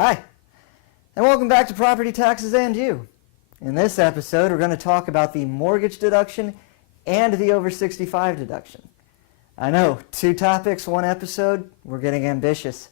Hi, and welcome back to Property Taxes and You. In this episode, we're going to talk about the mortgage deduction and the over 65 deduction. I know, 2 topics, 1 episode, we're getting ambitious.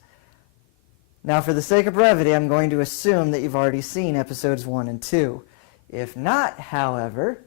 Now, for the sake of brevity, I'm going to assume that you've already seen episodes 1 and 2. If not, however,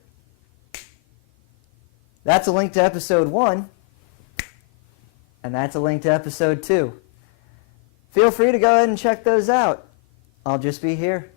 that's a link to episode 1, and that's a link to episode 2. Feel free to go ahead and check those out. I'll just be here.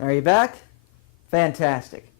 Are you back? Fantastic.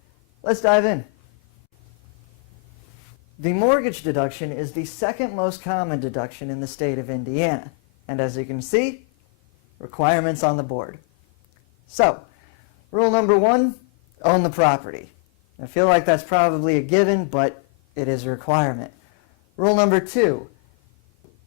Let's dive in. The mortgage deduction is the second most common deduction in the state of Indiana. And as you can see, requirements on the board. So, rule number 1, own the property. I feel like that's probably a given, but it is a requirement. Rule number 2,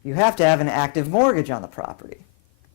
you have to have an active mortgage on the property.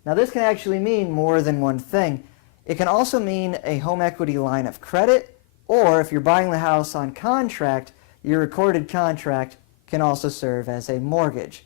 Now this can actually mean more than one thing. It can also mean a home equity line of credit, or if you're buying the house on contract, your recorded contract can also serve as a mortgage.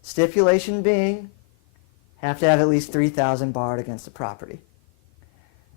Stipulation being, have to have at least $3,000 borrowed against the property.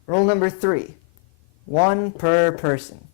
Rule number 3, 1 per person.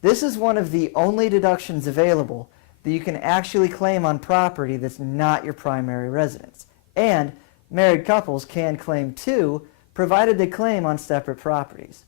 This is one of the only deductions available that you can actually claim on property that's not your primary residence. And married couples can claim too, provided they claim on separate properties.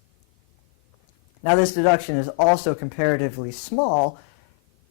Now this deduction is also comparatively small,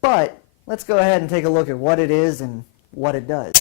but let's go ahead and take a look at what it is and what it does.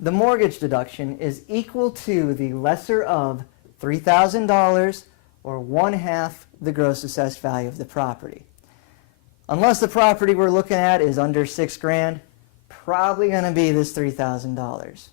The mortgage deduction is equal to the lesser of $3,000 or 1/2 the gross assessed value of the property. Unless the property we're looking at is under $6,000, probably going to be this $3,000.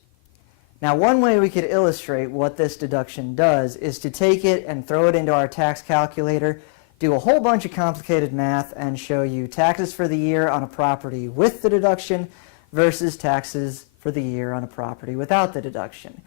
Now, one way we could illustrate what this deduction does is to take it and throw it into our tax calculator, do a whole bunch of complicated math, and show you taxes for the year on a property with the deduction versus taxes for the year on a property without the deduction.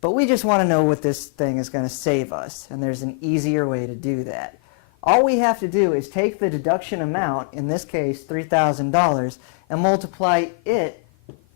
But we just want to know what this thing is going to save us, and there's an easier way to do that. All we have to do is take the deduction amount, in this case $3,000, and multiply it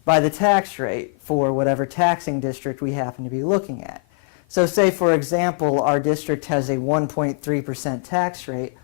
by the tax rate for whatever taxing district we happen to be looking at. So say, for example, our district has a 1.3% tax rate.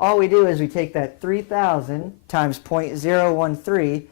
All we do is we take that 3,000 times 0.013,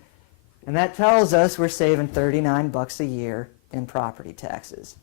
and that tells us we're saving $39 a year in property taxes.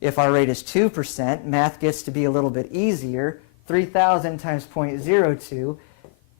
If our rate is 2%, math gets to be a little bit easier. 3,000 times 0.02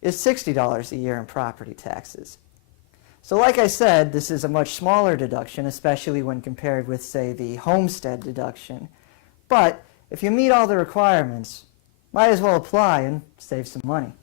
is $60 a year in property taxes. So like I said, this is a much smaller deduction, especially when compared with, say, the homestead deduction. But if you meet all the requirements, might as well apply and save some money.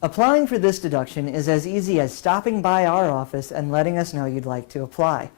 Applying for this deduction is as easy as stopping by our office and letting us know you'd like to apply.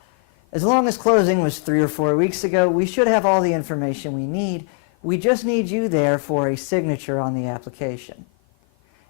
As long as closing was 3 or 4 weeks ago, we should have all the information we need. We just need you there for a signature on the application.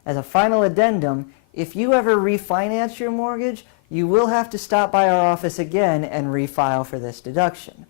As a final addendum, if you ever refinance your mortgage, you will have to stop by our office again and refile for this deduction.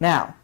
Now,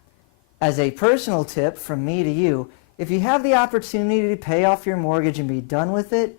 as a personal tip from me to you, if you have the opportunity to pay off your mortgage and be done with it,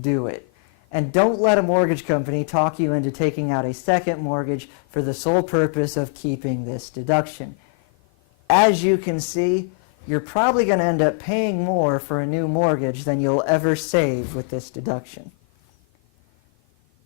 do it. And don't let a mortgage company talk you into taking out a second mortgage for the sole purpose of keeping this deduction. As you can see, you're probably going to end up paying more for a new mortgage than you'll ever save with this deduction.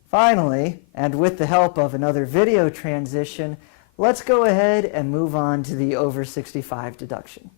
Finally, and with the help of another video transition, let's go ahead and move on to the over 65 deduction.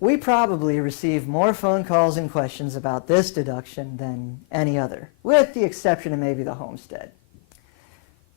We probably receive more phone calls and questions about this deduction than any other, with the exception of maybe the homestead.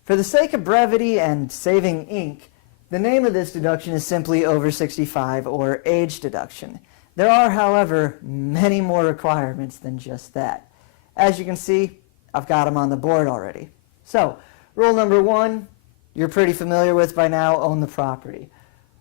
For the sake of brevity and saving ink, the name of this deduction is simply over 65 or age deduction. There are, however, many more requirements than just that. As you can see, I've got them on the board already. So, rule number 1, you're pretty familiar with by now, own the property.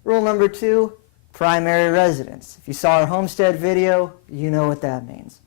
Rule number 2, primary residence. If you saw our homestead video, you know what that means.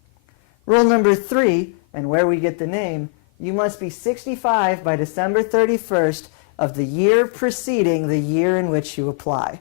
Rule number 3, and where we get the name, you must be 65 by December 31st of the year preceding the year in which you apply.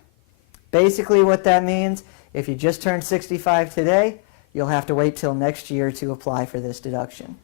Basically what that means, if you just turned 65 today, you'll have to wait till next year to apply for this deduction.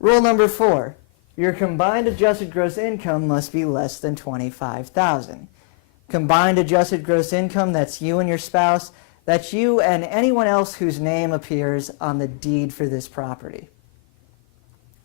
Rule number 4, your combined adjusted gross income must be less than $25,000. Combined adjusted gross income, that's you and your spouse, that's you and anyone else whose name appears on the deed for this property.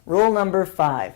Rule number 5,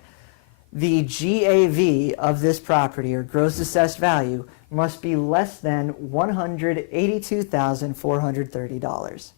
the GAV of this property, or gross assessed value, must be less than $182,430.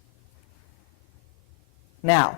Now,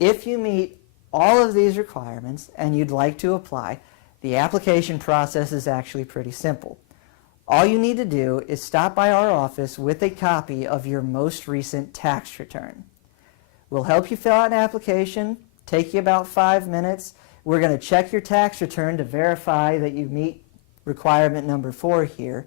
if you meet all of these requirements and you'd like to apply, the application process is actually pretty simple. All you need to do is stop by our office with a copy of your most recent tax return. We'll help you fill out an application, take you about 5 minutes. We're going to check your tax return to verify that you meet requirement number 4 here,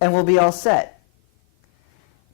and we'll be all set.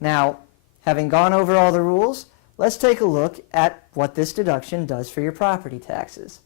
Now, having gone over all the rules, let's take a look at what this deduction does for your property taxes.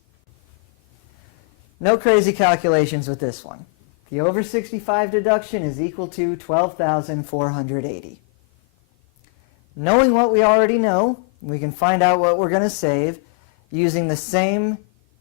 No crazy calculations with this one. The over 65 deduction is equal to $12,480. Knowing what we already know, we can find out what we're going to save using the same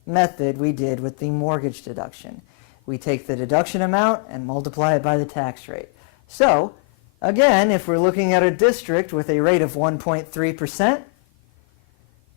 method we did with the mortgage deduction. We take the deduction amount and multiply it by the tax rate. So, again, if we're looking at a district with a rate of 1.3%,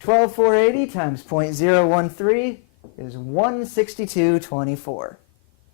12,480 times 0.013 is 162.24.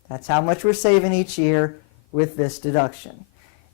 That's how much we're saving each year with this deduction.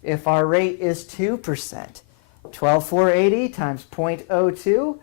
If our rate is 2%, 12,480 times 0.02,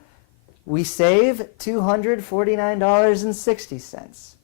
we save $249.60.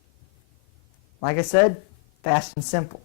Like I said, fast and simple.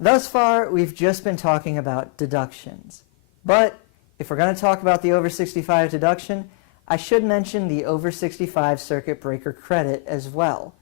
Thus far, we've just been talking about deductions. But if we're going to talk about the over 65 deduction, I should mention the over 65 circuit breaker credit as well.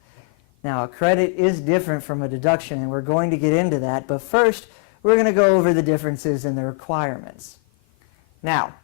Now, a credit is different from a deduction, and we're going to get into that, but first, we're going to go over the differences in the requirements. Now,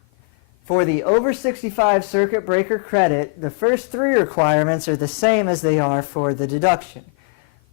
for the over 65 circuit breaker credit, the first 3 requirements are the same as they are for the deduction.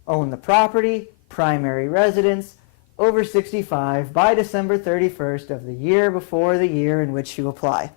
Own the property, primary residence, over 65 by December 31st of the year before the year in which you apply.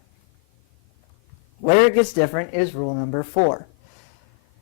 Where it gets different is rule number 4.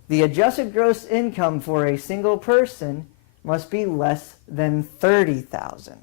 The adjusted gross income for a single person must be less than $30,000.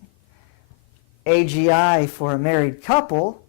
AGI for a married couple,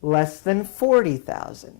less than $40,000.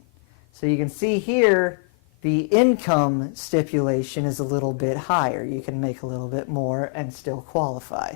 So you can see here the income stipulation is a little bit higher. You can make a little bit more and still qualify.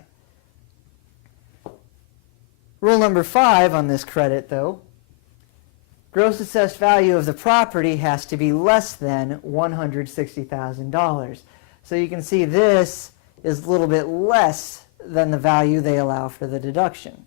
Rule number 5 on this credit, though, gross assessed value of the property has to be less than $160,000. So you can see this is a little bit less than the value they allow for the deduction.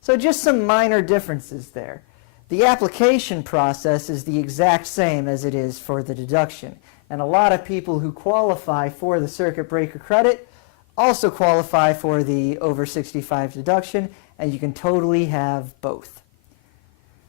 So just some minor differences there. The application process is the exact same as it is for the deduction. And a lot of people who qualify for the circuit breaker credit also qualify for the over 65 deduction, and you can totally have both.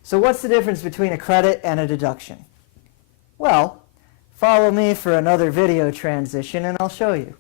So what's the difference between a credit and a deduction? Well, follow me for another video transition and I'll show you.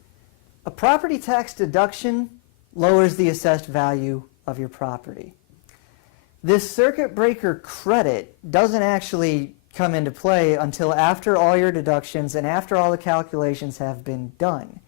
A property tax deduction lowers the assessed value of your property. This circuit breaker credit doesn't actually come into play until after all your deductions and after all the calculations have been done.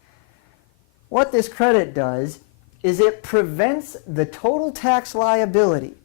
What this credit does is it prevents the total tax liability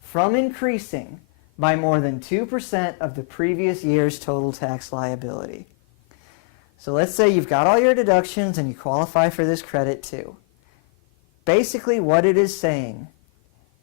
from increasing by more than 2% of the previous year's total tax liability. So let's say you've got all your deductions and you qualify for this credit too. Basically what it is saying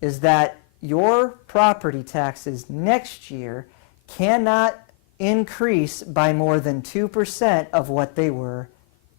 is that your property taxes next year cannot increase by more than 2% of what they were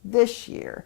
this year.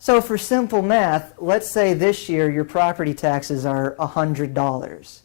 So for simple math, let's say this year your property taxes are $100.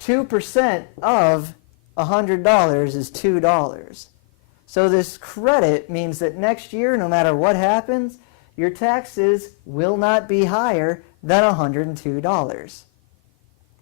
2% of $100 is $2. So this credit means that next year, no matter what happens, your taxes will not be higher than $102.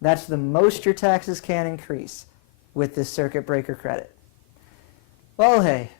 That's the most your taxes can increase with this circuit breaker credit. Well, hey,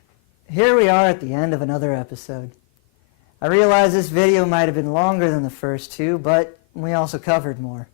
here we are at the end of another episode. I realize this video might have been longer than the first two, but we also covered more.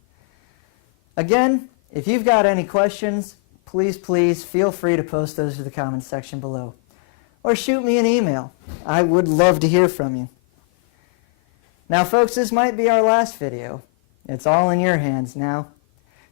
Again, if you've got any questions, please feel free to post those to the comments section below. Or shoot me an email. I would love to hear from you. Now folks, this might be our last video. It's all in your hands now.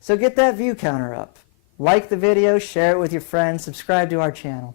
So get that view counter up. Like the video, share it with your friends, subscribe to our channel.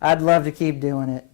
I'd love to keep doing it.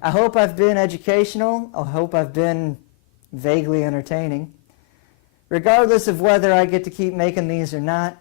I hope I've been educational. I hope I've been vaguely entertaining. Regardless of whether I get to keep making these or not,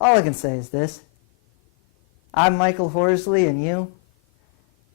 all I can say is this. I'm Michael Horsley, and you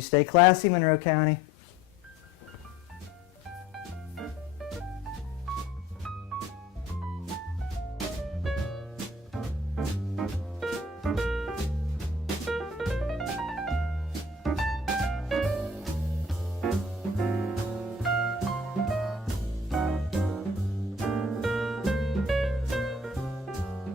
stay classy, Monroe County.